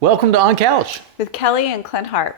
Welcome to On Couch. With Kelly and Clint Harp.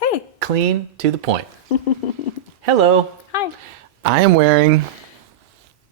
Hey. Clean to the point. Hello. Hi. I am wearing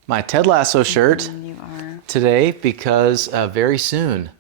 my Ted Lasso shirt You are. today because very soon,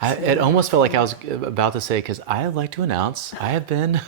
it almost felt like I was about to say, because I would like to announce I have been...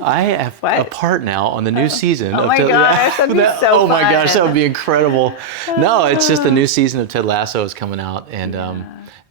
I have a part now on the new season. Oh my gosh, that'd be so Oh my fun. gosh, that would be incredible. No, it's just the new season of Ted Lasso is coming out, and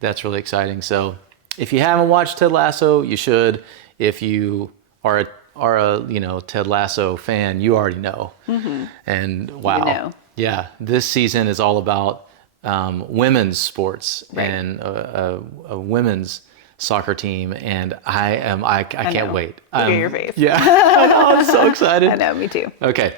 that's really exciting. So if you haven't watched Ted Lasso, you should. If you are a Ted Lasso fan, you already know. Mm-hmm. And wow, You know. Yeah, this season is all about women's sports, Right. and a women's soccer team, and I can't wait. Look at your face. Yeah, I know, I'm so excited. I know, me too. Okay,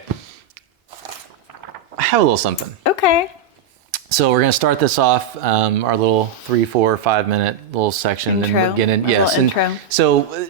I have a little something. Okay. So we're going to start this off, our little 3, 4, 5 minute little section. Intro. And we'll get in. A Yes. little intro. So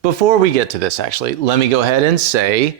before we get to this, actually, let me go ahead and say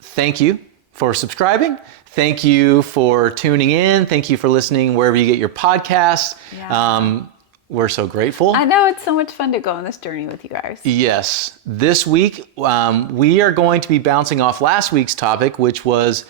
thank you for subscribing. Thank you for tuning in. Thank you for listening wherever you get your podcasts. Yeah. We're so grateful. I know, it's so much fun to go on this journey with you guys. Yes. This week, we are going to be bouncing off last week's topic, which was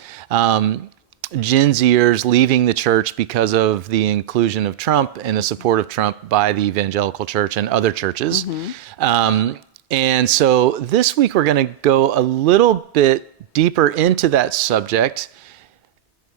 Gen Zers leaving the church because of the inclusion of Trump and the support of Trump by the evangelical church and other churches. Mm-hmm. And so this week, we're going to go a little bit deeper into that subject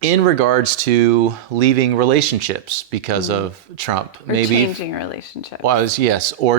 in regards to leaving relationships because of Trump. Or changing relationships.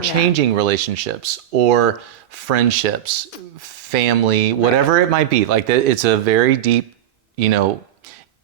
Changing relationships or friendships, family, whatever it might be. Like, it's a very deep,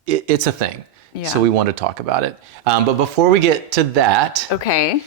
it's a thing. Yeah. So we want to talk about it. But before we get to that, Okay.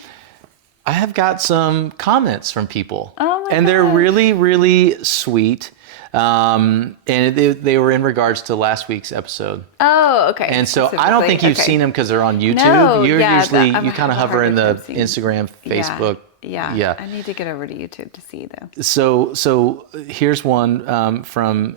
I have got some comments from people. Oh my And they're gosh. really, really sweet. And they were in regards to last week's episode. Oh, okay. And so I don't think you've Okay. seen them because they're on YouTube. No, You're yeah, usually, I'm you kind of have a hover in the hard time seeing. Instagram, Facebook. Yeah. I need to get over to YouTube to see, though. So here's one from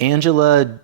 Angela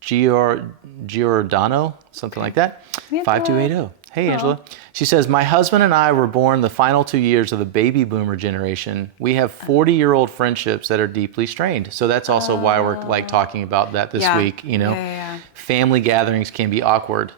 Giordano, something like that. Angela. 5280. Hey, Angela. She says, my husband and I were born the final 2 years of the baby boomer generation. We have 40-year-old friendships that are deeply strained. So that's also why we're talking about that this week. Yeah. Family gatherings can be awkward.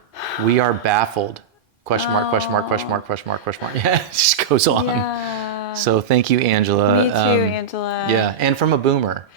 We are baffled. Question mark, question mark, question mark, question mark, question mark. Yeah, it just goes on. Yeah. So thank you, Angela. Me too, Angela. Yeah, and from a boomer.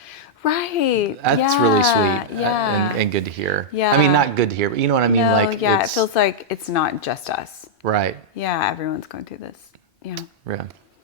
Right. That's really sweet Yeah. and good to hear. Yeah. I mean, not good to hear, but you know what I mean? No, Like, it feels like it's not just us. Right. Yeah, everyone's going through this. Yeah.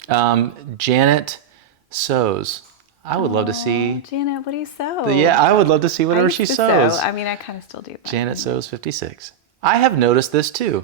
Yeah. Janet sews. I would love to see. Janet, what do you sew? Yeah, I would love to see I whatever used she to sews. sew. I mean, I kind of still do. But Janet sews 56. I have noticed this too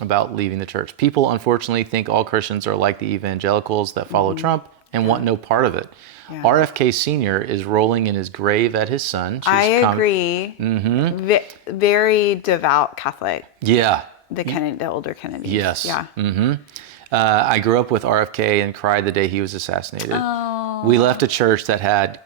about leaving the church. People unfortunately think all Christians are like the evangelicals that follow Trump and want no part of it. Yeah. RFK Sr. is rolling in his grave at his son. I agree. Mm-hmm. Very devout Catholic. Yeah. The older Kennedys. Yes. Yeah. Mm-hmm. I grew up with RFK and cried the day he was assassinated. Oh. We left a church that had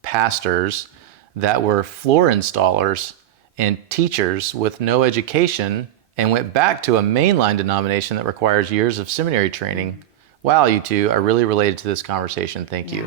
pastors that were floor installers and teachers with no education and went back to a mainline denomination that requires years of seminary training. Wow, you two, I really related to this conversation. Thank you.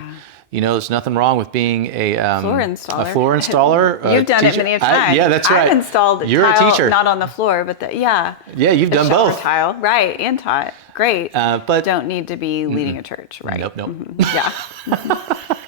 There's nothing wrong with being a floor installer. A floor installer. You've done it many times. Yeah, that's right. I've installed You're tile, a teacher. not on the floor, but Yeah, you've done shower both. tile, right? And taught. Great. But don't need to be leading a church, right? Nope. Mm-hmm. Yeah.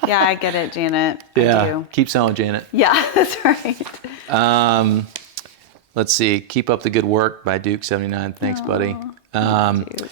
Yeah, I get it, Janet. Yeah. I do. Keep selling, Janet. Yeah, that's right. Let's see. Keep Up the Good Work by Duke79. Thanks, buddy. Duke.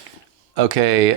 Okay.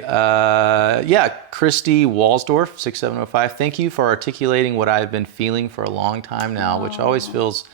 Christy Walsdorf, 6705. Thank you for articulating what I've been feeling for a long time now, which always feels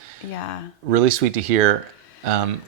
really sweet to hear. And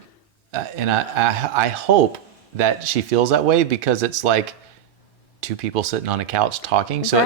I hope that she feels that way because it's like two people sitting on a couch talking. So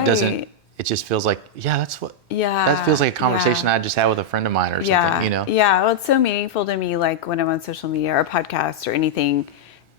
it just feels like, that feels like a conversation I just had with a friend of mine or something, Yeah, well, it's so meaningful to me, like when I'm on social media or a podcast or anything,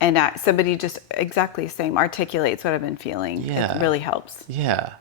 and somebody just exactly the same articulates what I've been feeling. Yeah. It really helps. Yeah.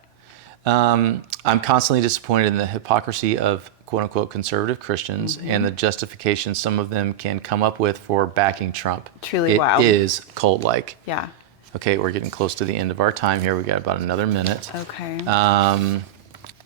I'm constantly disappointed in the hypocrisy of quote unquote conservative Christians and the justification some of them can come up with for backing Trump. Truly wild. It is cult-like. Yeah. Okay, we're getting close to the end of our time here. We got about another minute. Okay.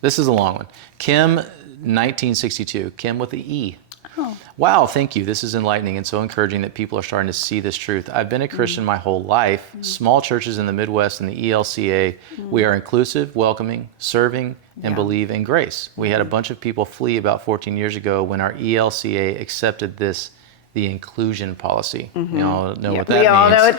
This is a long one. Kim, 1962. Kim with the E. Oh. Wow, thank you. This is enlightening and so encouraging that people are starting to see this truth. I've been a Christian my whole life. Small churches in the Midwest and the ELCA, we are inclusive, welcoming, serving, and believe in grace. We had a bunch of people flee about 14 years ago when our ELCA accepted the inclusion policy. We all know what that means. We all know what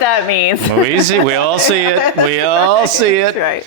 that means. We all see it. We all see it. That's right.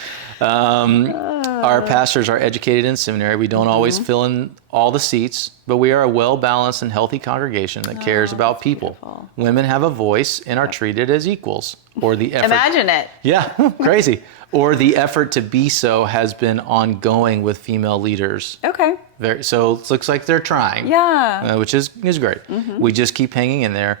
Our pastors are educated in seminary. We don't always fill in all the seats, but we are a well-balanced and healthy congregation that cares about people. Beautiful. Women have a voice and are treated as equals. Or the effort. Imagine it. Yeah, crazy. Or the effort to be so has been ongoing with female leaders. Okay. So it looks like they're trying. Yeah. Which is great. We just keep hanging in there.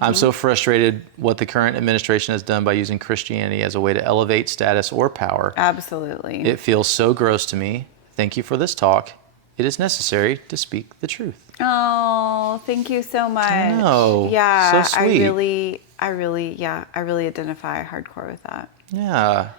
I'm so frustrated what the current administration has done by using Christianity as a way to elevate status or power. Absolutely. It feels so gross to me. Thank you for this talk. It is necessary to speak the truth. Oh, thank you so much. I know. Yeah. So sweet. I really identify hardcore with that. Yeah.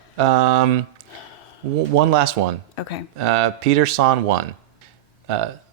One last one. Okay. Peter Son 1.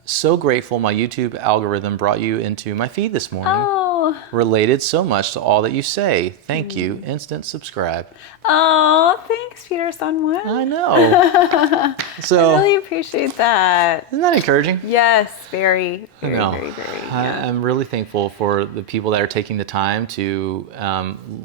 So grateful my YouTube algorithm brought you into my feed this morning. Oh. Related so much to all that you say. Thank you. Instant subscribe. Oh, thanks, Peter Son 1. I know. So I really appreciate that. isn't that encouraging? Yes, very, very, No. very. Yeah. I'm really thankful for the people that are taking the time to,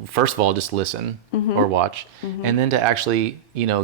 first of all, just listen or watch, and then to actually,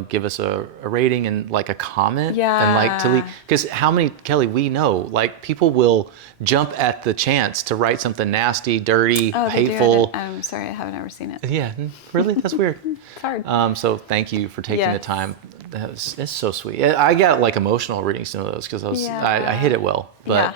give us a rating and like a comment, and like to leave. Because how many, Kelly, we know, like people will jump at the chance to write something nasty, dirty, hateful. I'm sorry, I haven't ever seen it. Yeah, really, that's weird. It's hard. So thank you for taking the Yes. time. It's so sweet. I got like emotional reading some of those because I hit it well. But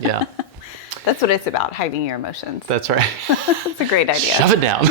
yeah, That's what it's about, hiding your emotions. that's right. That's a great idea. Shove it down.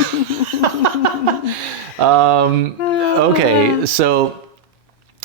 Okay, so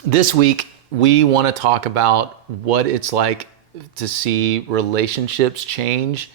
this week we want to talk about what it's like to see relationships change,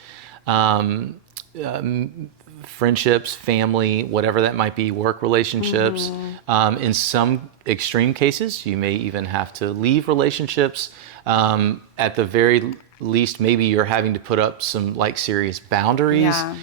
friendships, family, whatever that might be, work relationships. In some extreme cases, you may even have to leave relationships. At the very least, maybe you're having to put up some like serious boundaries. Yeah.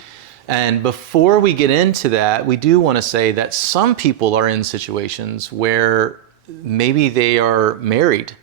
And before we get into that, we do want to say that some people are in situations where maybe they are married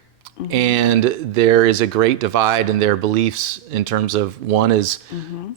and there is a great divide in their beliefs in terms of one is,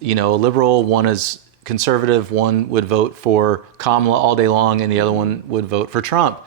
a liberal, one is conservative, one would vote for Kamala all day long and the other one would vote for Trump.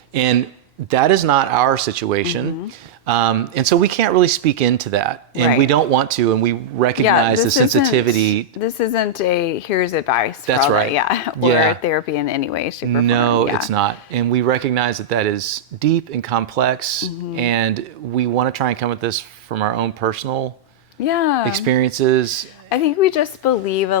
And that is not our situation. And so we can't really speak into that. And we don't want to, and we recognize the sensitivity. This isn't a here's advice. That's for all right. that, or therapy in any way, shape, or form. No, it's not. And we recognize that that is deep and complex. And we want to try and come at this from our own personal experiences. I think we just believe a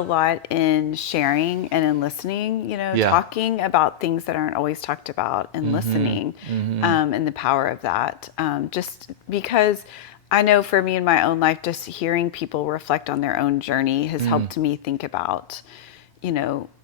lot in sharing and in listening, talking about things that aren't always talked about and listening, and the power of that. Just because I know for me in my own life, just hearing people reflect on their own journey has helped me think about,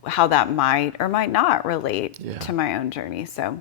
how that might or might not relate to my own journey. So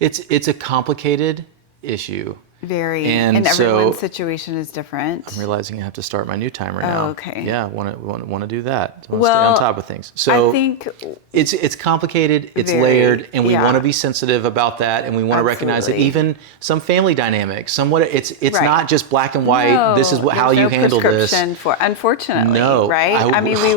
it's a complicated issue. Very, and everyone's situation is different. I'm realizing I have to start my new timer now. Oh, okay. Yeah, want to do that. I want to stay on top of things. So I think it's complicated, it's layered, and we want to be sensitive about that, and we want to recognize that even some family dynamics, somewhat it's not just black and white. No, this is how you handle this. Unfortunately, No, right? I mean, we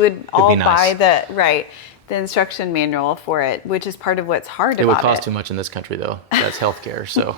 would all nice. buy the instruction manual for it, which is part of what's hard about it. It would cost too much in this country, though. That's healthcare. So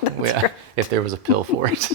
if there was a pill for it.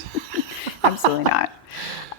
Absolutely not.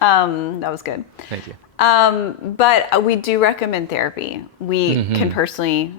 That was good. Thank you. But we do recommend therapy. We can personally,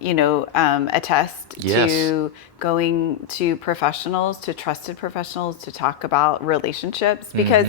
attest to going to professionals, to trusted professionals to talk about relationships, because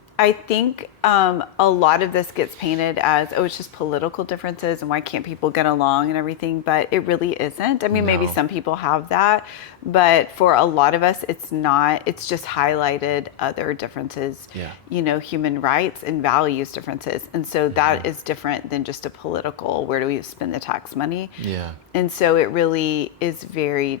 I think a lot of this gets painted as, oh, it's just political differences and why can't people get along and everything, but it really isn't. I mean, maybe No. some people have that, but for a lot of us, it's not. It's just highlighted other differences, Yeah. Human rights and values differences. And so that is different than just a political, where do we spend the tax money? Yeah. And so it really is very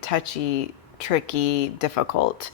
touchy, tricky, difficult.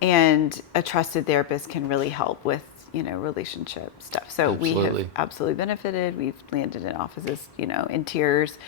And a trusted therapist can really help with, relationship stuff. So we have absolutely benefited. We've landed in offices, in tears.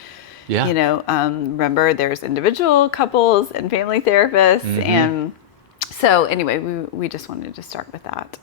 Yeah. Remember, there's individual couples and family therapists. And so anyway, we just wanted to start with that.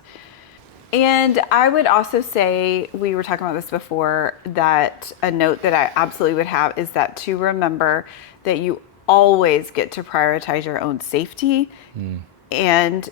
And I would also say, we were talking about this before, that a note that I absolutely would have is that to remember that you always get to prioritize your own safety and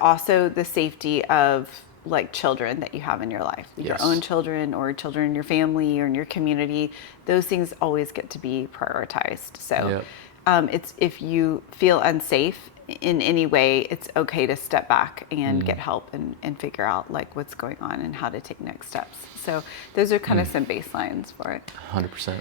also the safety of like children that you have in your life, your own children or children in your family or in your community. Those things always get to be prioritized. So it's, if you feel unsafe in any way, it's okay to step back and get help and figure out like what's going on and how to take next steps. So those are kind of some baselines for it. 100%.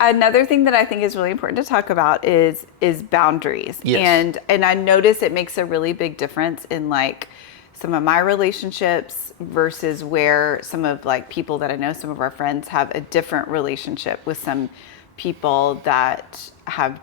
Another thing that I think is really important to talk about is boundaries. Yes. And I notice it makes a really big difference in like some of my relationships versus where some of like people that I know, some of our friends have a different relationship with some people that have,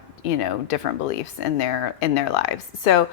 different beliefs in their lives. So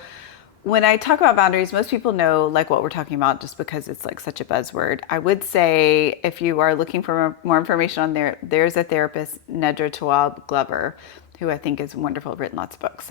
when I talk about boundaries, most people know like what we're talking about just because it's like such a buzzword. I would say if you are looking for more information on there's a therapist, Nedra Tawwab Glover, who I think is wonderful, written lots of books.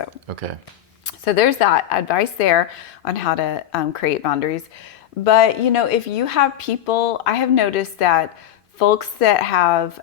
So there's that advice there on how to create boundaries. But, if you have people, I have noticed that folks that have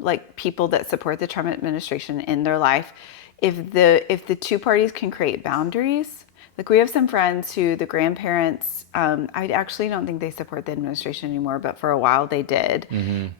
like people that support the trauma administration in their life, if the two parties can create boundaries, like we have some friends who the grandparents, I actually don't think they support the administration anymore, but for a while they did.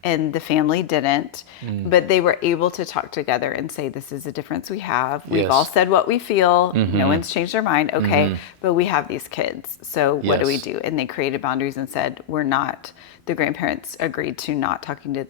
And the family didn't, but they were able to talk together and say, this is a difference we have. We've all said what we feel. No one's changed their mind. Okay. But we have these kids. So what do we do? And they created boundaries and said, the grandparents agreed to not talking to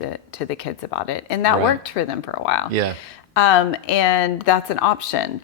the kids about it. And that worked for them for a while. Yeah. And that's an option.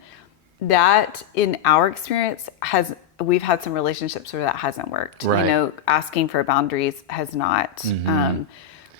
That, in our experience, we've had some relationships where that hasn't worked. Right. Asking for boundaries has not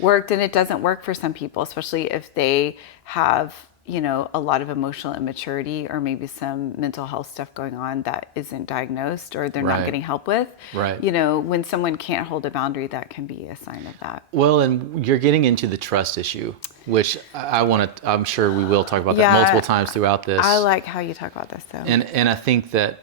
worked, and it doesn't work for some people, especially if they have, a lot of emotional immaturity or maybe some mental health stuff going on that isn't diagnosed or they're not getting help with. Right. When someone can't hold a boundary, that can be a sign of that. Well, and you're getting into the trust issue, which I'm sure we will talk about that multiple times throughout this. I like how you talk about this though. And I think that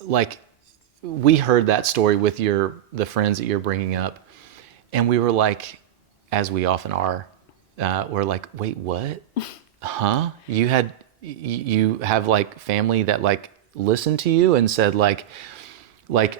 like we heard that story with the friends that you're bringing up, and we were like, as we often are, we're like, wait, what? Huh? You have like family that like listened to you and said like,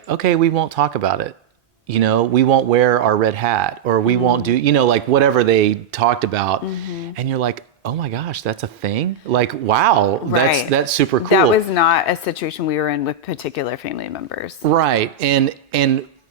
okay, we won't talk about it. We won't wear our red hat, or we won't do, like whatever they talked about. And you're like, oh my gosh, that's a thing? Like, wow, that's super cool. That was not a situation we were in with particular family members. Right.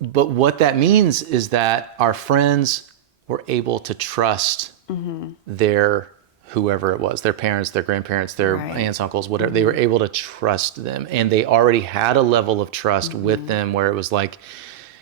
But what that means is that our friends were able to trust their whoever it was, their parents, their grandparents, their aunts, uncles, whatever. They were able to trust them, and they already had a level of trust with them where it was like,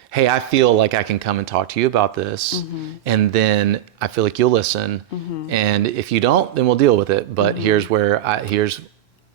hey, I feel like I can come and talk to you about this, and then I feel like you'll listen, and if you don't, then we'll deal with it. But here's where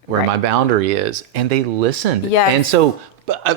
my boundary is, and they listened. Yes. And so,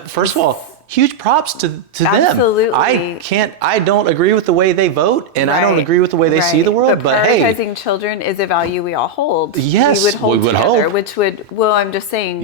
first of all, huge props to them. Absolutely. I don't agree with the way they vote, and I don't agree with the way they see the world, but hey. Prioritizing children is a value we all hold. Yes, we would hold together, hope. which I'm just saying,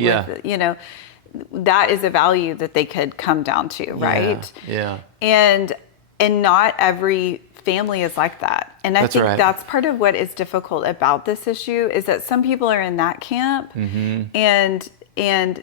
that is a value that they could come down to, right? Yeah. And not every family is like that. And I think that's part of what is difficult about this issue is that some people are in that camp, and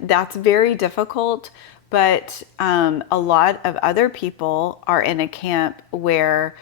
that's very difficult. But a lot of other people are in a camp where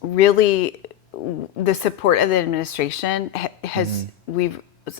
really the support of the administration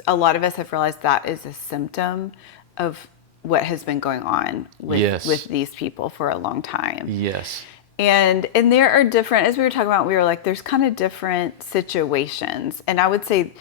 a lot of us have realized that is a symptom of what has been going on with these people for a long time. Yes. And there are different, as we were talking about, we were like, there's kind of different situations. And I would say,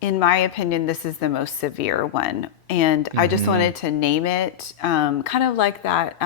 in my opinion, this is the most severe one. And I just wanted to name it, kind of like that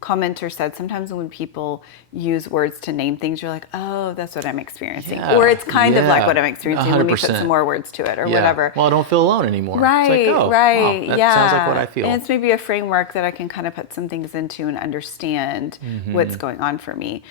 commenter said, sometimes when people use words to name things, you're like, oh, that's what I'm experiencing. Yeah. Or it's kind of like what I'm experiencing. 100%. Let me put some more words to it or whatever. Well, I don't feel alone anymore. Right, it's like, oh, right. Wow, that sounds like what I feel. And it's maybe a framework that I can kind of put some things into and understand what's going on for me.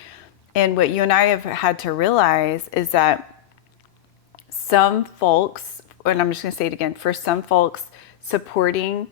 And what you and I have had to realize is that some folks, and I'm just going to say it again, for some folks, supporting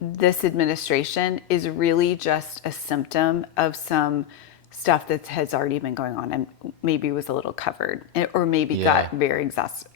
this administration is really just a symptom of some stuff that has already been going on and maybe was a little covered or maybe got very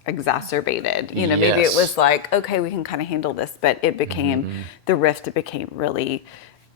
exacerbated. You know, maybe it was like, okay, we can kind of handle this, but it became, the rift became really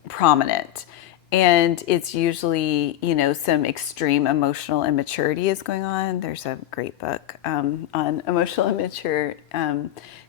prominent. And it's usually, you know, some extreme emotional immaturity is going on. There's a great book on emotional immature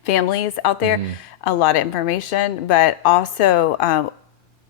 families out there. A lot of information, but also,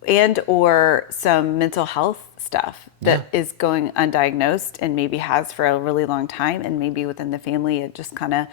and or some mental health stuff that is going undiagnosed and maybe has for a really long time. And maybe within the family, it just kind of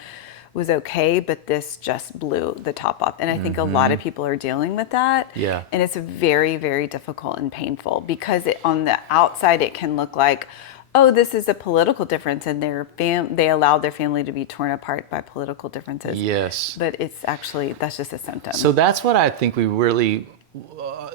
was okay, but this just blew the top off. And I think a lot of people are dealing with that. Yeah. And it's very, very difficult and painful because on the outside, it can look like, oh, this is a political difference and they allowed their family to be torn apart by political differences. Yes. But it's actually, that's just a symptom. So that's what I think we really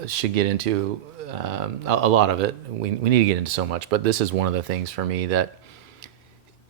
should get into, a lot of it. We need to get into so much, but this is one of the things for me that,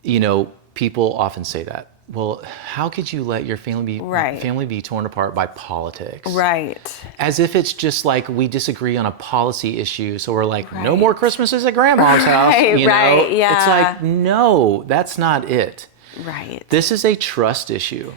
you know, people often say that. Well, how could you let your family be torn apart by politics? Right. As if it's just like we disagree on a policy issue, so we're like, no more Christmases at grandma's house. You know? Yeah. It's like, no, that's not it. Right. This is a trust issue,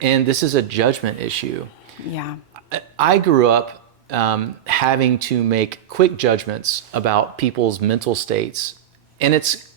and this is a judgment issue. Yeah. I grew up having to make quick judgments about people's mental states, and it's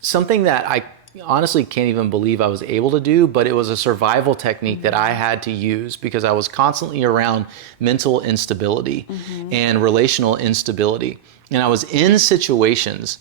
something that I honestly can't even believe I was able to do, but it was a survival technique that I had to use because I was constantly around mental instability and relational instability. And I was in situations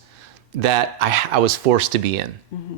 that I was forced to be in.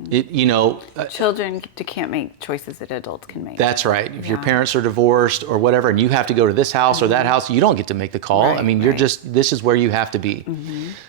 It, you know, children can't make choices that adults can make. That's right. If your parents are divorced or whatever, and you have to go to this house or that house, you don't get to make the call. I mean, you're just, this is where you have to be.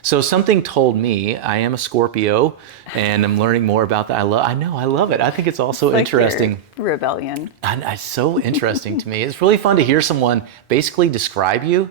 So something told me, I am a Scorpio, and I'm learning more about that. I love it. I think it's also like interesting. Rebellion. And it's so interesting to me. It's really fun to hear someone basically describe you,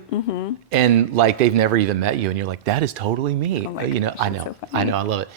and like they've never even met you, and you're like, that is totally me. Oh my you know, gosh, I know, so funny. I know, I love it.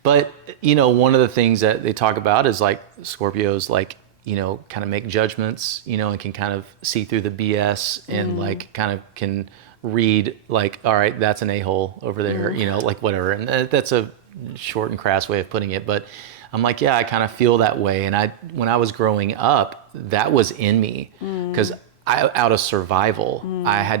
But, you know, one of the things that they talk about is like Scorpios, like, you know, kind of make judgments, you know, and can kind of see through the BS and like kind of can read like, all right, that's an a-hole over there, you know, like whatever. And that's a short and crass way of putting it. But I'm like, yeah, I kind of feel that way. And when I was growing up, that was in me because out of survival, I had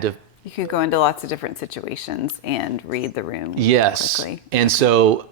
to. You could go into lots of different situations and read the room quickly. And so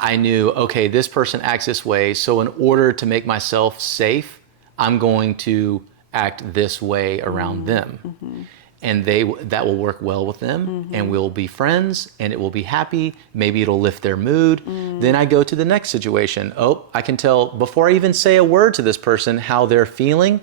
I knew, okay, this person acts this way, so in order to make myself safe, I'm going to act this way around them. And that will work well with them, and we'll be friends, and it will be happy. Maybe it'll lift their mood. Then I go to the next situation. Oh, I can tell before I even say a word to this person how they're feeling.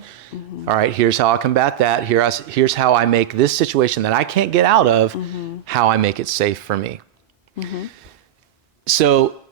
All right, here's how I combat that. Here's how I make this situation that I can't get out of, how I make it safe for me. So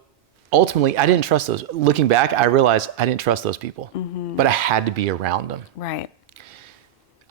ultimately, I didn't trust those. Looking back, I realized I didn't trust those people, but I had to be around them. Right.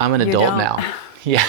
I'm an adult now. Yeah.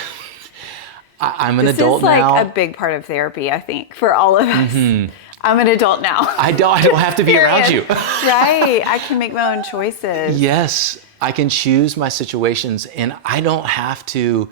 I'm an adult now. This is like a big part of therapy, I think, for all of us. I'm an adult now. I don't have to be around you. Right. I can make my own choices. Yes. I can choose my situations, and I don't have to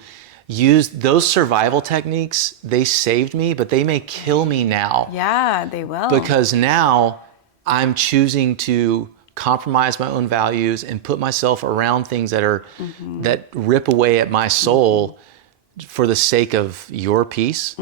use those survival techniques. They saved me, but they may kill me now. Yeah, they will. Because now I'm choosing to compromise my own values and put myself around things that are that rip away at my soul for the sake of your peace.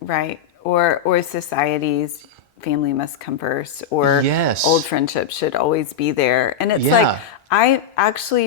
Right. Or society's family must come first, or old friendships should always be there. And it's like,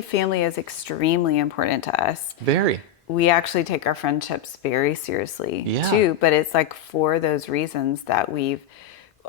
family is extremely important to us. Very. we actually take our friendships very seriously Yeah. too. But it's like for those reasons that we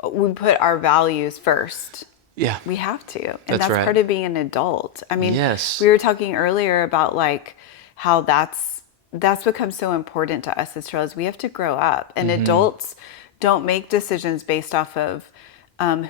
put our values first. Yeah. We have to. And That's that's right. part of being an adult. I mean, Yes. we were talking earlier about like how that's become so important to us as children. We have to grow up. And adults don't make decisions based off of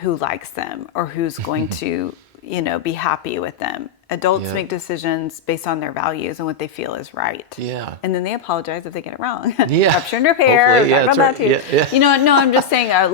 who likes them or who's going to, be happy with them. Adults make decisions based on their values and what they feel is right. Yeah. And then they apologize if they get it wrong. Yeah. Corruption and repair. Hopefully, We yeah, talked that's about right. that too. Yeah. No, I'm just saying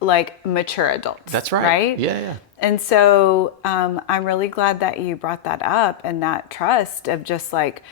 like mature adults. That's right. Right? Yeah. And so I'm really glad that you brought that up, and that trust of just like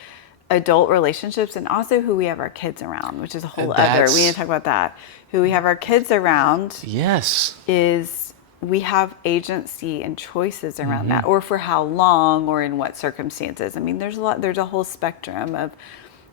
adult relationships, and also who we have our kids around, which is a whole other. We need to talk about that. Who we have our kids around. Yes. Is we have agency and choices around that, or for how long, or in what circumstances. I mean, there's a whole spectrum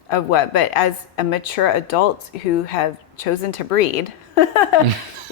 of what. But as a mature adults who have chosen to breed,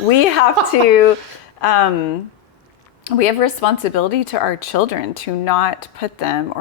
we have to. We have responsibility to our children to not put them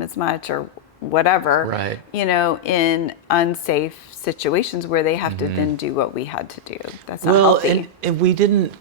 as much or whatever, Right. In unsafe situations where they have to then do what we had to do. That's not healthy. And we didn't.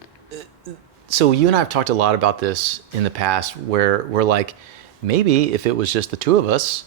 So you and I have talked a lot about this in the past, where we're like, maybe if it was just the two of us,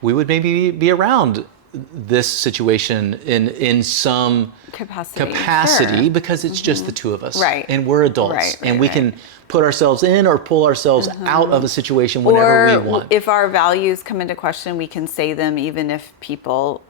we would maybe be around this situation in some capacity Sure. because it's just the two of us, Right. and we're adults, Right, and we can put ourselves in or pull ourselves out of a situation whenever we want. If our values come into question, we can say them even if people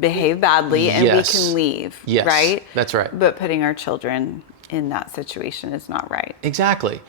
behave badly, and Yes. we can leave. Yes, Right? that's right. But putting our children in that situation is not right. Exactly.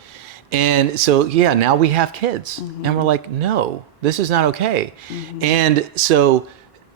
And so, now we have kids, and we're like, no, this is not okay. And so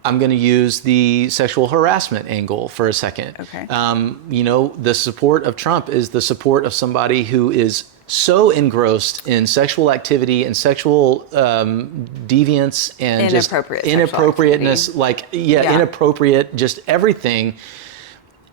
I'm going to use the sexual harassment angle for a second. Okay. The support of Trump is the support of somebody who is so engrossed in sexual activity and sexual deviance and just inappropriateness, inappropriate, just everything.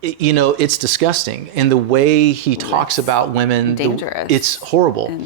It's disgusting. And the way he talks about women, dangerous. It's horrible.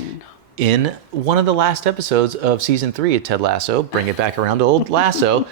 In one of the last episodes of season 3 of Ted Lasso, bring it back around to old Lasso,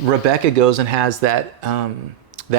Rebecca goes and has that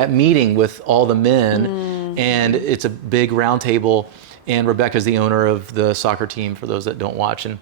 meeting with all the men, and it's a big round table, and Rebecca's the owner of the soccer team, for those that don't watch. And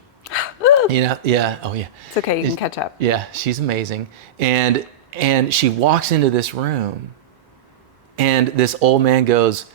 It's okay, you can catch up. Yeah, she's amazing. And she walks into this room, and this old man goes,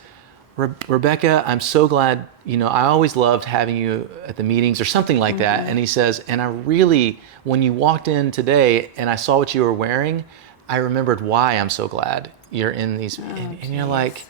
Rebecca, I'm so glad, I always loved having you at the meetings, or something like that. And he says, and I really, when you walked in today and I saw what you were wearing, I remembered why I'm so glad you're in these. And you're like,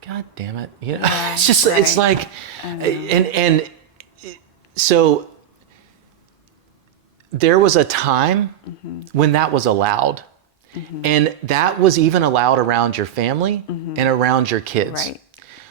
God damn it. It's just, right. It's like, so there was a time when that was allowed. And that was even allowed around your family and around your kids. Right.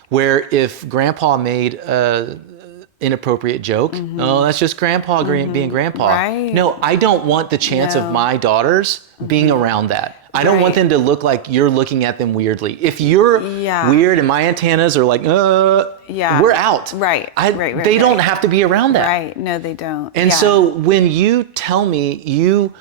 Where if grandpa made an inappropriate joke, oh, that's just grandpa being grandpa. Right. No, I don't want the chance of my daughters being around that. I don't want them to look like you're looking at them weirdly. If you're weird and my antennas are like, we're out. Right. They don't have to be around that. Right. No, they don't. And so when you tell me you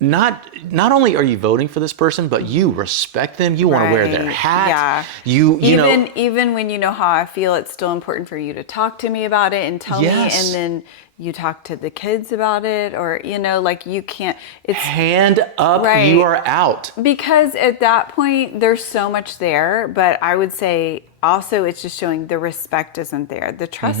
not only are you voting for this person, but you respect them, you want to wear their hat. Even when you know how I feel, it's still important for you to talk to me about it and tell me, and then you talk to the kids about it, or you can't. It's hand up. You are out. Because at that point, there's so much there, but I would say also it's just showing the respect isn't there, the trust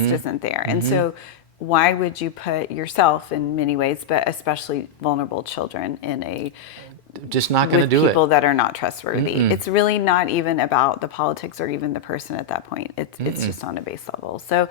isn't there, and so. Why would you put yourself, in many ways, but especially vulnerable children, in just not going to do it? People that are not trustworthy. It's really not even about the politics or even the person at that point. It's just on a base level. So,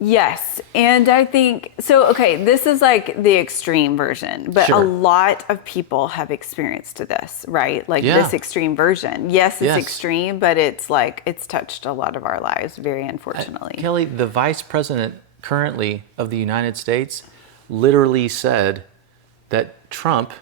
yes, and I think so. Okay, this is like the extreme version, but a lot of people have experienced this, right? Like this extreme version. Yes, it's extreme, but it's like it's touched a lot of our lives, very unfortunately. Kelly, the vice president currently of the United States literally said that Trump,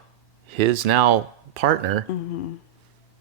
his now partner,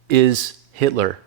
is Hitler.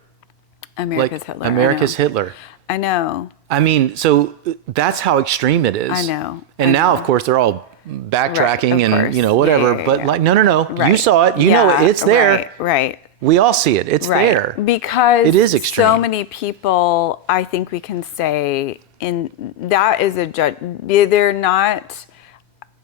America's Hitler. America's Hitler. I know. I mean, so that's how extreme it is. I know. And now, of course, they're all backtracking and, course. whatever. But like, no. Right. You saw it. You know it. It's there. Right. We all see it. It's there. Because it is extreme. So many people, I think we can say, that is a judge.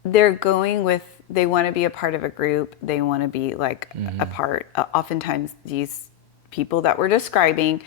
They're going with, they want to be a part of a group. They want to be like a part. Oftentimes these people that we're describing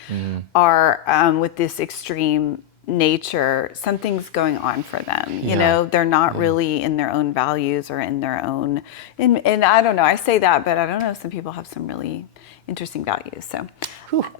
are with this extreme nature. Something's going on for them. You know, they're not really in their own values or in their own, and I don't know, I say that, but I don't know, some people have some really interesting values. So,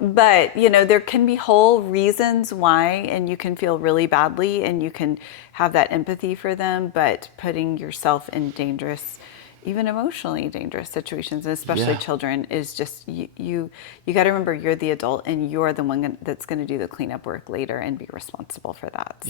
but there can be whole reasons why, and you can feel really badly and you can have that empathy for them, but putting yourself in dangerous, even emotionally dangerous situations, and especially children, is just, you got to remember you're the adult and you're the one that's going to do the cleanup work later and be responsible for that.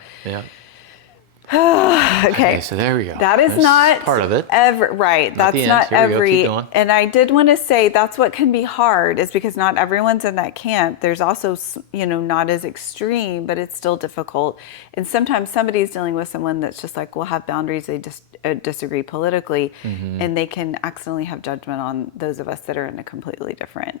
Okay, so there we go. That is not part of it. That's not every. And I did want to say that's what can be hard, is because not everyone's in that camp. There's also, not as extreme, but it's still difficult. And sometimes somebody's dealing with someone that's just like, will have boundaries. They just disagree politically, and they can accidentally have judgment on those of us that are in a completely different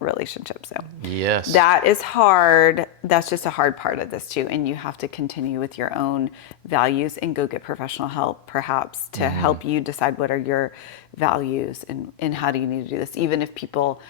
relationship. So yes, that is hard. That's just a hard part of this too. And you have to continue with your own values and go get professional help, perhaps, to help you decide what are your values and how do you need to do this, even if people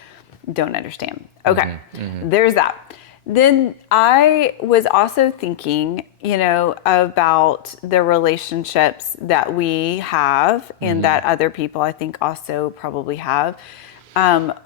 don't understand. Okay, there's that. Then I was also thinking, about the relationships that we have and that other people, I think, also probably have.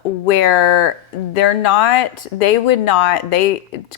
Where they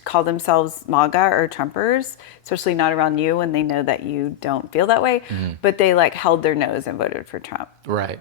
call themselves MAGA or Trumpers, especially not around you when they know that you don't feel that way, but they held their nose and voted for Trump. Right.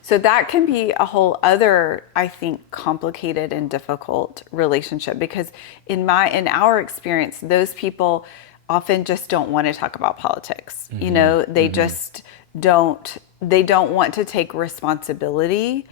So that can be a whole other, I think, complicated and difficult relationship, because in our experience, those people often just don't want to talk about politics. They just don't. They don't want to take responsibility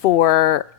for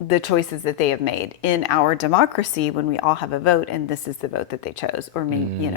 the choices that they have made in our democracy when we all have a vote and this is the vote that they chose, or maybe,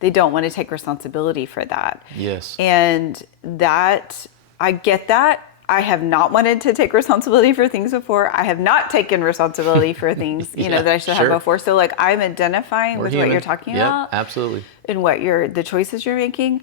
they don't want to take responsibility for that. Yes. And that, I get that. I have not wanted to take responsibility for things before. I have not taken responsibility for things, that I should have before. So I'm identifying with what you're talking about. Absolutely. And what the choices you're making.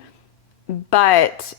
But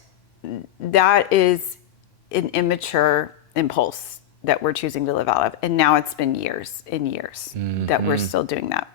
that is an immature impulse that we're choosing to live out of. And now it's been years and years that we're still doing that.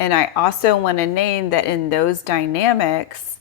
And I also want to name that in those dynamics,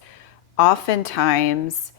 oftentimes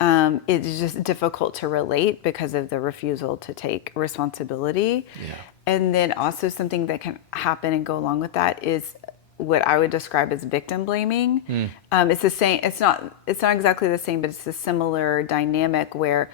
it's just difficult to relate because of the refusal to take responsibility. Yeah. And then also something that can happen and go along with that is what I would describe as victim blaming. It's the same. It's not exactly the same, but it's a similar dynamic where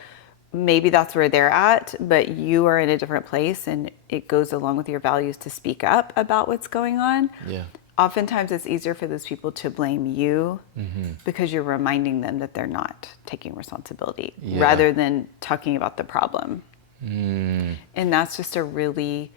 maybe that's where they're at, but you are in a different place, and it goes along with your values to speak up about what's going on. Yeah. Oftentimes, it's easier for those people to blame you because you're reminding them that they're not taking responsibility rather than talking about the problem. And that's just a really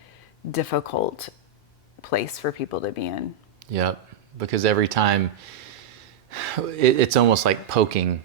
difficult place for people to be in. Yep, because every time it's almost like poking.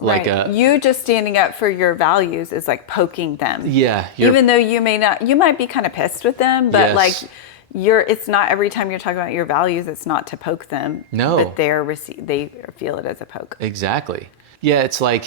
You just standing up for your values is like poking them. Yeah. Even though you might be kind of pissed with them, but it's not every time you're talking about your values, it's not to poke them. No. But they feel it as a poke. Exactly. Yeah, it's like,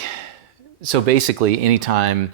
so basically anytime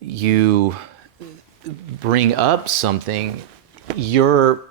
you bring up something, you're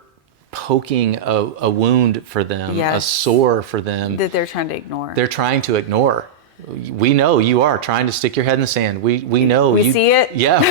poking a wound for them, a sore for them. That they're trying to ignore. They're trying to ignore. We know you are trying to stick your head in the sand. We know. We see it. Yeah,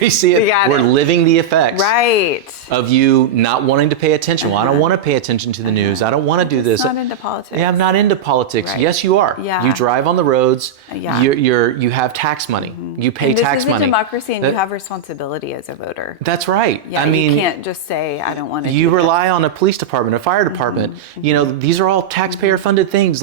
we see it. We're living the effects. Right. Of you not wanting to pay attention. Well, I don't want to pay attention to the news. I don't want to do this. I'm not into politics. Yeah, I'm not into politics. Right. Yes, you are. Yeah. You drive on the roads. Yeah. You have tax money. You pay tax money. This is a democracy, and you have responsibility as a voter. That's right. Yeah, you can't just say, I don't want to. You rely on a police department, a fire department. These are all taxpayer-funded things.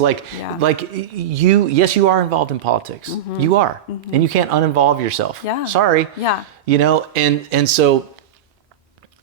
Yes, you are involved in politics. You are, and you can't uninvolve yourself. Yeah. Sorry. Yeah. And so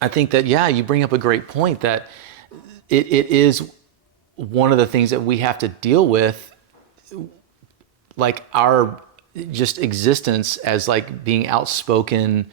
I think that, you bring up a great point, that it is one of the things that we have to deal with like our just existence as like being outspoken,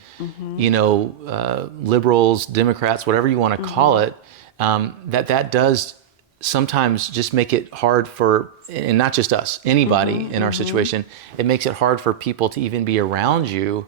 liberals, Democrats, whatever you want to call it, that does sometimes just make it hard for, and not just us, anybody in our situation, it makes it hard for people to even be around you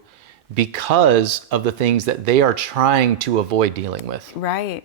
because of the things that they are trying to avoid dealing with. Right.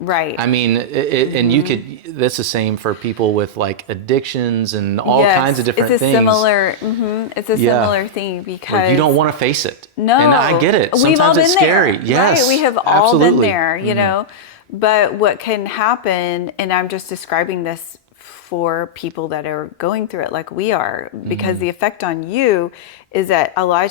I mean, and you could, that's the same for people with like addictions and all kinds of different things. It's a similar thing because where you don't want to face it. No. And I get it. Sometimes it's scary. There. Yes. Right. We have all been there, you know. But what can happen, and I'm just describing this for people that are going through it like we are, because the effect on you is that a lot of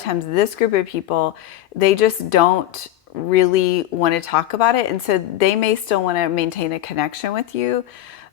times this group of people, they just don't really want to talk about it, and so they may still want to maintain a connection with you,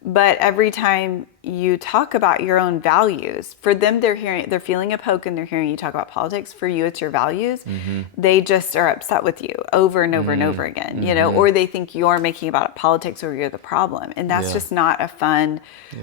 but every time you talk about your own values, for them they're feeling a poke and they're hearing you talk about politics. For you it's your values. They just are upset with you over and over and over again, you know, or they think you're making about politics or you're the problem, and that's just not a fun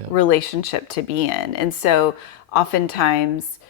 relationship to be in. And so oftentimes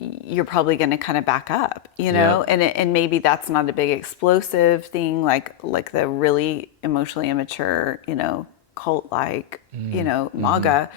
you're probably going to kind of back up, you know, and maybe that's not a big explosive thing like the really emotionally immature, you know, cult-like, you know, MAGA,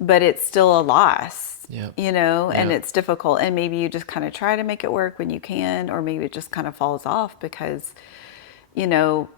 but it's still a loss, you know, and it's difficult. And maybe you just kind of try to make it work when you can, or maybe it just kind of falls off because, you know,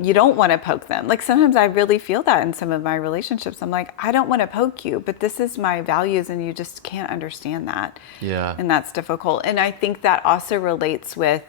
you don't want to poke them. Like sometimes I really feel that in some of my relationships. I'm like, I don't want to poke you, but this is my values and you just can't understand that. Yeah. And that's difficult. And I think that also relates with,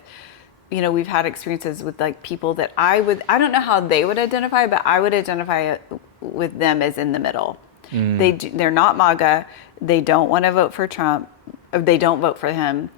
you know, we've had experiences with like people that I don't know how they would identify, but I would identify with them as in the middle. They're not MAGA. They don't want to vote for Trump. They don't vote for him,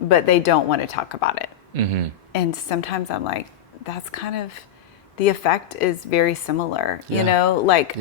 but they don't want to talk about it. And sometimes I'm like, that's kind of, the effect is very similar, you know, like,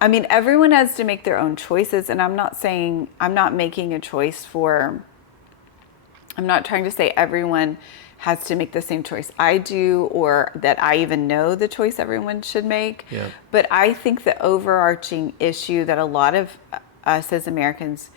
I mean, everyone has to make their own choices. And I'm not saying, I'm not making a choice I'm not trying to say everyone has to make the same choice I do, or that I even know the choice everyone should make. But I think the overarching issue that a lot of us as Americans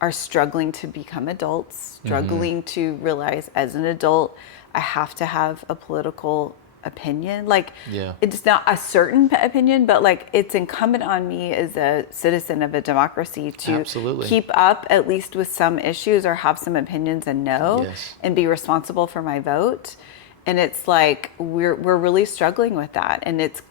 are struggling to become adults, struggling to realize as an adult, I have to have a political opinion. Like, it's not a certain opinion, but like it's incumbent on me as a citizen of a democracy to keep up at least with some issues or have some opinions and know and be responsible for my vote. And it's like we're really struggling with that, and it's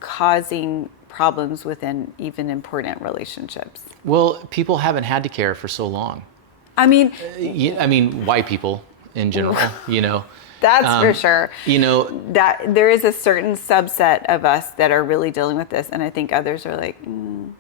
causing problems within even important relationships. Well, people haven't had to care for so long. I mean, white people in general, you know. That's for sure. You know, that there is a certain subset of us that are really dealing with this, and I think others are like,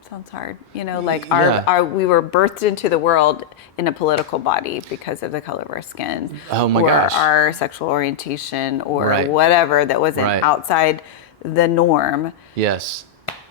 sounds hard. You know, like we were birthed into the world in a political body because of the color of our skin, or our sexual orientation, or whatever that wasn't outside the norm. Yes.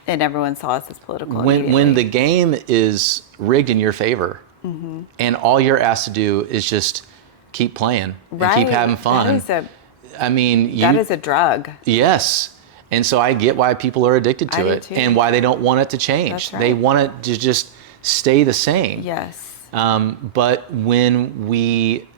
And everyone saw us as political. When the game is rigged in your favor, and all you're asked to do is just keep playing and keep having fun. That is a drug. Yes. And so I get why people are addicted to it and why they don't want it to change. They want it to just stay the same. Yes. But when we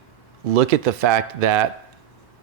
look at the fact that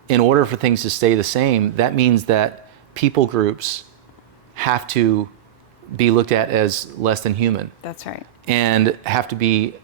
in order for things to stay the same, that means that people groups have to be looked at as less than human. That's right. And have to be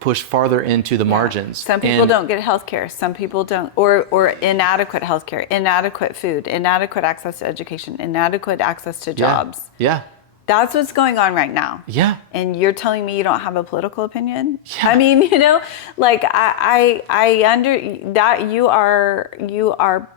pushed farther into the margins. Some people don't get health care. Some people don't, or inadequate health care, inadequate food, inadequate access to education, inadequate access to jobs. Yeah. That's what's going on right now. Yeah. And you're telling me you don't have a political opinion? Yeah. I mean, you know, like I under that you are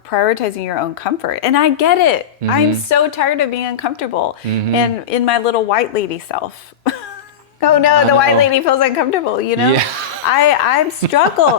prioritizing your own comfort. And I get it. I'm so tired of being uncomfortable and in my little white lady self. Oh no, the white lady feels uncomfortable, you know? Yeah. I am struggling.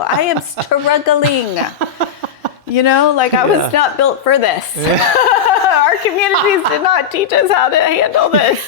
You know, like I was not built for this. Yeah. Our communities did not teach us how to handle this.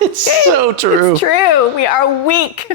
It's so true. It's true. We are weak.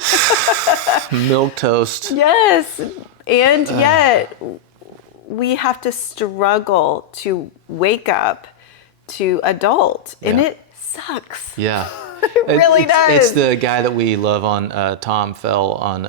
Milquetoast. Yes. And yet we have to struggle to wake up to adult. And it sucks. Yeah. It really does. It's the guy that we love on Tom Fell on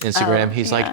Instagram. He's like,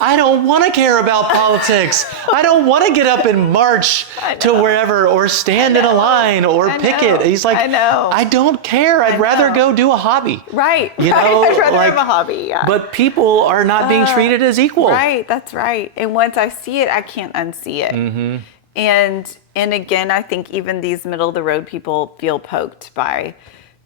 I don't want to care about politics. I don't want to get up and march to wherever or stand in a line or picket. He's like, I don't care. I'd rather go do a hobby. Right. You know, I'd rather have a hobby. Yeah. But people are not being treated as equal. Right. That's right. And once I see it, I can't unsee it. Mm-hmm. And again, I think even these middle of the road people feel poked by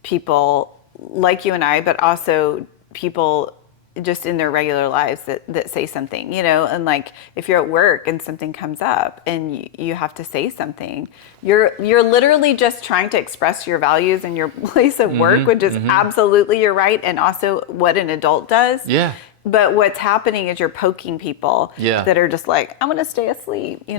people like you and I, but also people just in their regular lives that say something, you know, and like if you're at work and something comes up and you have to say something, you're literally just trying to express your values in your place of work, which is absolutely you're right, and also what an adult does. Yeah. But what's happening is you're poking people that are just like, I'm gonna stay asleep, you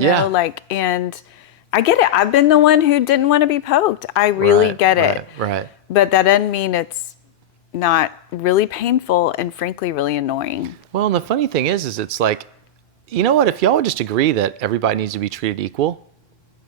know, like, and I get it. I've been the one who didn't want to be poked. I really get it. Right. But that doesn't mean it's not really painful and frankly really annoying. Well, and the funny thing is it's like, you know what, if y'all would just agree that everybody needs to be treated equal,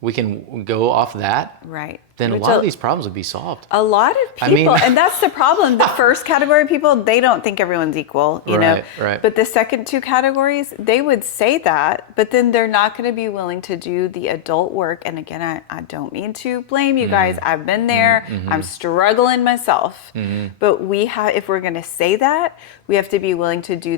we can go off that. Right. Then a lot of these problems would be solved. A lot of people, and that's the problem. The first category of people, they don't think everyone's equal, you know. Right. But the second two categories, they would say that, but then they're not going to be willing to do the adult work. And again, I don't mean to blame you guys. I've been there. I'm struggling myself. But if we're going to say that, we have to be willing to do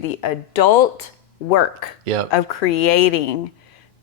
the adult work of creating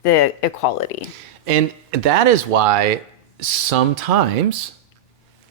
the equality. And that is why sometimes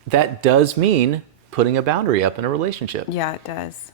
that does mean putting a boundary up in a relationship. Yeah, it does.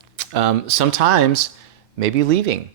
Sometimes maybe leaving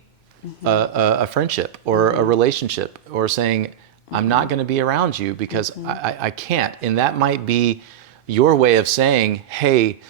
a friendship or a relationship, or saying, I'm not going to be around you because I can't. And that might be your way of saying, hey,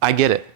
I get it.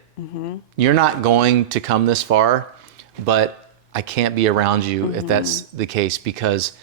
You're not going to come this far, but I can't be around you if that's the case, because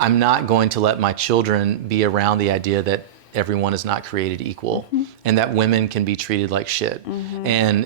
I'm not going to let my children be around the idea that everyone is not created equal, and that women can be treated like shit, and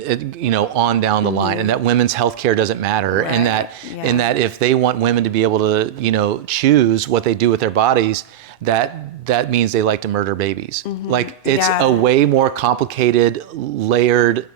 on down the line, and that women's health care doesn't matter, and that if they want women to be able to choose what they do with their bodies, that means they like to murder babies. Like it's a way more complicated, layered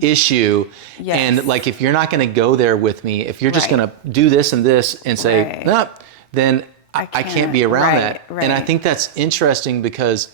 issue. And like, if you're not going to go there with me, if you're just going to do this and this and say, no, then I can't be around that. And I think that's interesting, because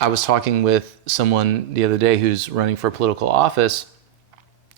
I was talking with someone the other day who's running for political office,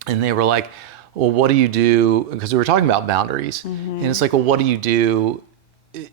and they were like, well, what do you do? Because we were talking about boundaries. And it's like, well, what do you do?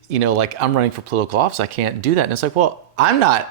Like, I'm running for political office, I can't do that. And it's like, well, I'm not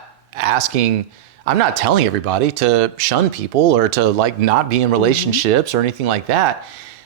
telling everybody to shun people or to like not be in relationships or anything like that.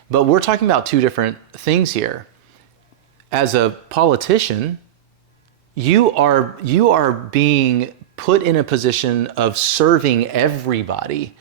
But we're talking about two different things here. As a politician, you are being put in a position of serving everybody.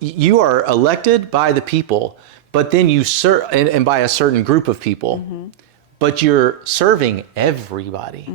You are elected by the people, but then you serve, and by a certain group of people, but you're serving everybody.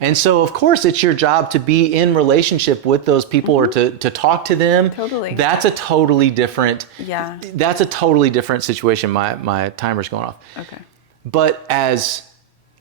And so, of course, it's your job to be in relationship with those people or to talk to them. Totally. That's a totally different. That's a totally different situation. My timer's going off. Okay. But as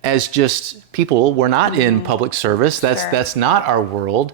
just people, we're not in public service. That's not our world.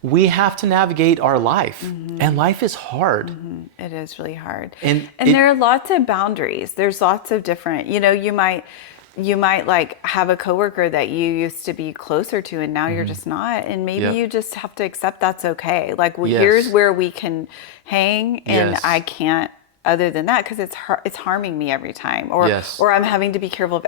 We have to navigate our life, and life is hard. It is really hard. And there are lots of boundaries. There's lots of different, you might like have a coworker that you used to be closer to, and now you're just not. And maybe you just have to accept that's okay. Like, well, here's where we can hang, and I can't other than that, because it's harming me every time, or I'm having to be careful of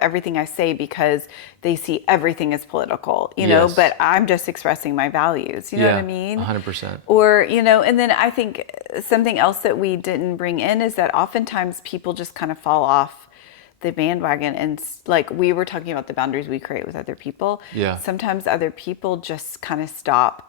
everything I say because they see everything as political, but I'm just expressing my values, you know what I mean? 100%. Or, and then I think something else that we didn't bring in is that oftentimes people just kind of fall off the bandwagon, and like we were talking about the boundaries we create with other people. Sometimes other people just kind of stop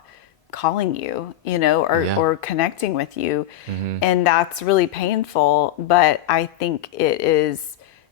calling you, or connecting with you. And that's really painful. But I think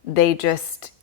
they just,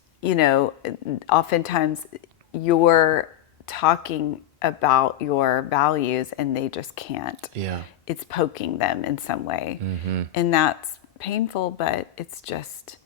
oftentimes you're talking about your values and they just can't. It's poking them in some way. And that's painful, but it's just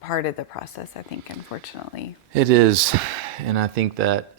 part of the process, I think, unfortunately. It is. And I think that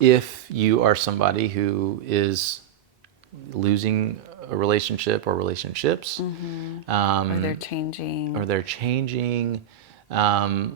if you are somebody who is losing a relationship or relationships. Or they're changing.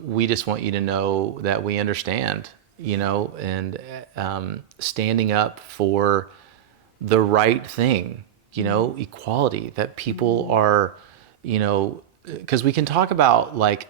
We just want you to know that we understand, and standing up for the right thing, equality, that people are, because we can talk about like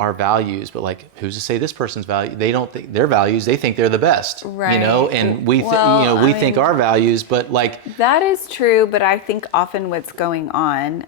our values, but like, who's to say this person's value? They don't think their values, they think they're the best, right. And we think our values, but like. That is true, but I think often what's going on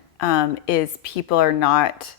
is people are not,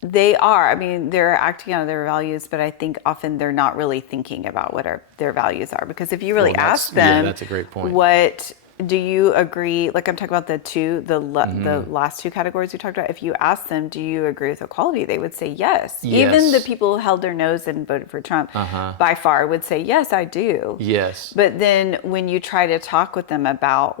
they're acting out of their values, but I think often they're not really thinking about what their values are. Because if you really ask them, that's a great point. What do you agree? Like I'm talking about the last two categories we talked about. If you ask them, do you agree with equality? They would say yes. Even the people who held their nose and voted for Trump by far would say, yes, I do. Yes. But then when you try to talk with them about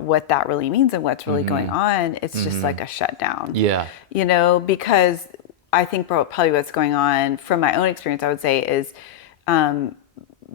what that really means and what's really going on, it's just like a shutdown. Yeah. Because I think probably what's going on from my own experience, I would say is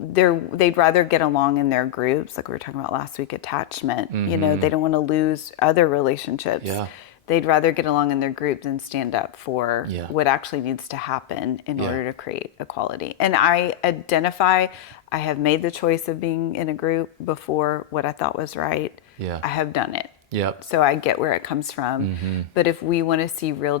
they'd rather get along in their groups, like we were talking about last week, attachment. They don't want to lose other relationships. Yeah. They'd rather get along in their group than stand up for what actually needs to happen in order to create equality. And I have made the choice of being in a group before what I thought was right. Yeah. I have done it. Yep. So I get where it comes from. But if we want to see real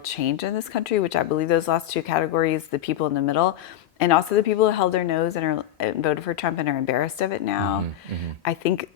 change in this country, which I believe those last two categories, the people in the middle, and also the people who held their nose and voted for Trump and are embarrassed of it now, I think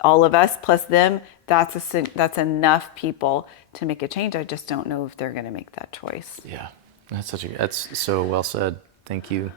all of us plus them, that's enough people to make a change. I just don't know if they're going to make that choice. Yeah, that's so well said. Thank you.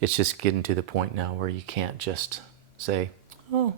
It's just getting to the point now where you can't just say, "Oh,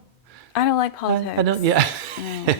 I don't like politics." I don't. Yeah, Okay.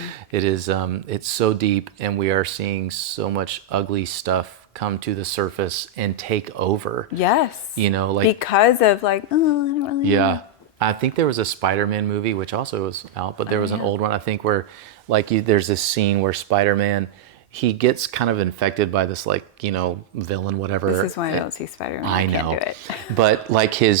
It's so deep, and we are seeing so much ugly stuff come to the surface and take over. Yes. Because of I don't really know. I think there was a Spider-Man movie, which also was out, but there was an old one, I think, where there's this scene where Spider-Man, he gets kind of infected by this villain, whatever. This is why I don't see Spider-Man. I know. Can't do it. But his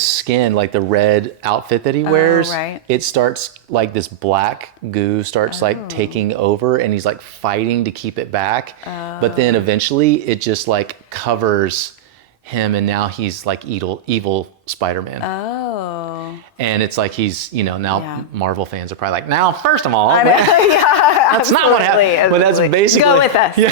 skin, the red outfit that he wears, right. it starts this black goo starts taking over, and he's fighting to keep it back. But then eventually it just covers him, and now he's evil Spider-Man. Oh. And it's he's, now Marvel fans are probably now, first of all, that's not what happened. But that's basically, go with us. Yeah,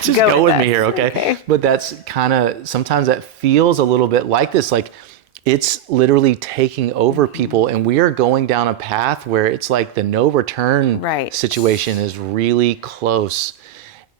just go with us. me here, okay? But that's kind of, sometimes that feels a little bit like this, it's literally taking over people, and we are going down a path where it's the no return situation is really close.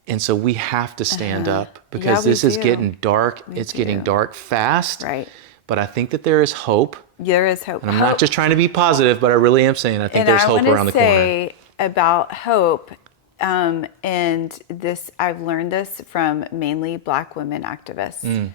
And so we have to stand up, because this is getting dark. It's getting dark fast. Right. But I think that there is hope. There is hope. And I'm not just trying to be positive, but I really am saying I think there's hope around the corner. And I want to say about hope, and this, I've learned this from mainly Black women activists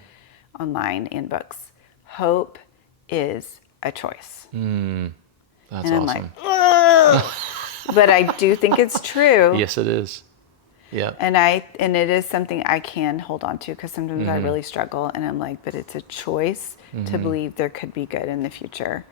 online and books. Hope is a choice. That's and awesome. I'm but I do think it's true. Yes, it is. Yeah. And it is something I can hold on to, because sometimes I really struggle, and I'm but it's a choice to believe there could be good in the future,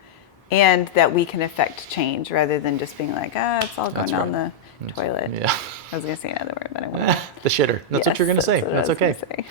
and that we can affect change rather than just being it's all going down the toilet. Yeah. I was going to say another word, but I won't. The shitter. That's what you're going to say. That's okay. Say.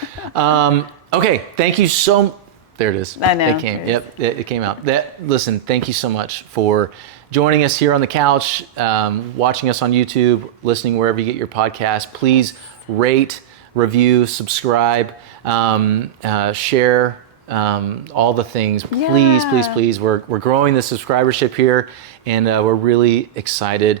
Okay. Thank you so. There it is. I know. It came. Yep. It came out. Listen. Thank you so much for joining us here on the couch, watching us on YouTube, listening wherever you get your podcast. Please rate, review, subscribe, share, all the things. Please, please, please. We're growing the subscribership here, and we're really excited.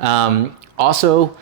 Also,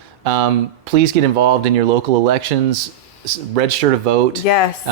please get involved in your local elections. Register to vote. Yes.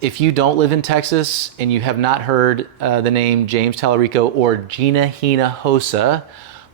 If you don't live in Texas and you have not heard the name James Tallarico or Gina Hinojosa,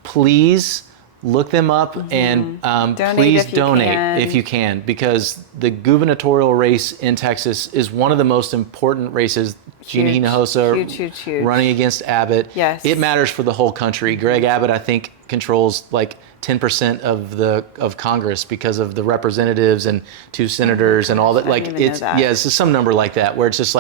please look them up and please donate if you can, because the gubernatorial race in Texas is one of the most important races. Gina Hinojosa huge. running against Abbott. Yes. It matters for the whole country. Greg Abbott, I think, controls 10% of Congress because of the representatives and 2 senators and all that. It's just some number like that, where it's just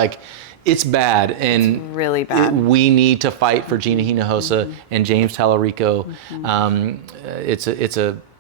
It's bad, and it's really bad. We need to fight for Gina Hinojosa and James Tallarico.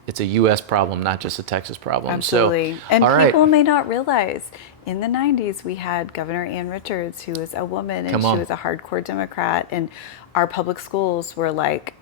It's a U.S. problem, not just a Texas problem. Absolutely. So, and all people right. may not realize in the 90s we had Governor Ann Richards, who was a woman, and she was a hardcore Democrat, and our public schools were like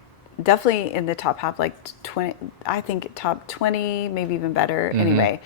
definitely in the top half, like 20, I think top 20, maybe even better. Anyway.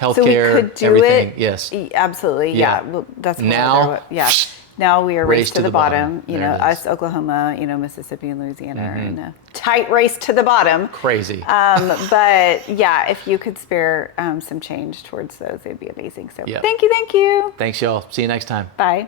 Healthcare, so we could do everything. it. Yes. Absolutely. Yeah. Well, that's now. Yeah. Now we are race to the bottom. You know, it is. us, Oklahoma, you know, Mississippi and Louisiana are in a tight race to the bottom. Crazy. But yeah, if you could spare some change towards those, it'd be amazing. So Yep. thank you. Thanks, y'all. See you next time. Bye.